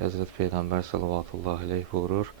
Həzrət Peyğəmbər sallallahu aleyhi buyurur: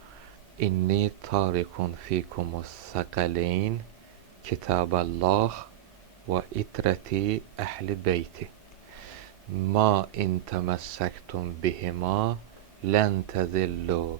İnni tarikun fikumus sakaleyn kitaballah və itreti əhli beyti. Ma in təməssəktum bihima lən təzillu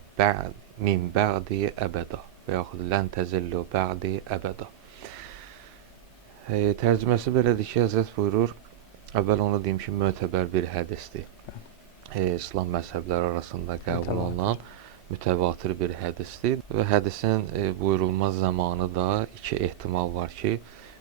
min bə'di əbəda və yaxud lən təzillu bə'di əbəda. Tərcüməsi belədir ki, Həzrət buyurur, əvvəl onu deyim ki, mötəbər bir hədisdir. İslam məzhəbləri arasında qəbul olunan mütəvatir bir hədisdir və hədisin buyurulma zamanı da iki ehtimal var ki,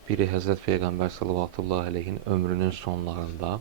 biri Həzrət Peyğəmbər sallallahu aleyhin ömrünün sonlarında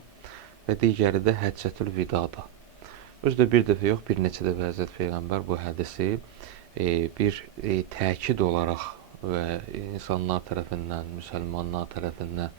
və digəri də Həccətül Vidada. Özdə bir dəfə yox, bir neçə dəfə Həzrət Peyğəmbər bu hədisi bir təkid olaraq və insanlar tərəfindən, müsəlmanlar tərəfindən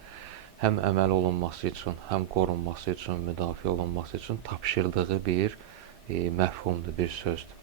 həm əməl olunması üçün, həm qorunması üçün, müdafiə olunması üçün tapşırdığı bir məfhumdur, bir sözdür.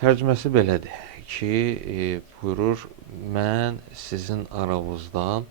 Tərcüməsi belədir ki, buyurur, mən sizin aranızda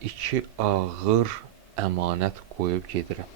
iki ağır əmanət qoyub gedirəm.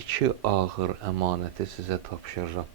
İki ağır əmanəti sizə tapşırıram.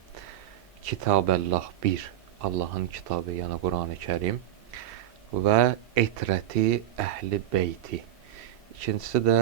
Kitabəllah 1, Allahın kitabı, yəni Qurani Kərim və itrəti əhli beyti. İkincisi də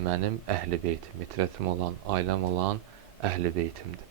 mənim əhli beytim, itrətim olan, ailəm olan əhli beytimdir.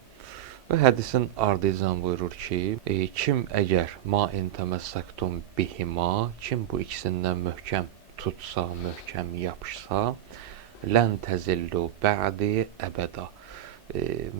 Və hədisin ardıcan buyurur ki, kim əgər ma in təməssəktum bihima, kim bu ikisindən möhkəm tutsa, möhkəm yapışsa, lən təzillu bə'di əbəda.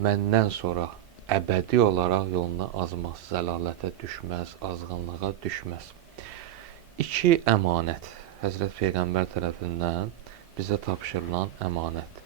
Məndən sonra əbədi olaraq yoluna azmaz, zəlalətə düşməz, azğınlığa düşməz. İki əmanət Həzrət Peyğəmbər tərəfindən bizə tapşırılan əmanət.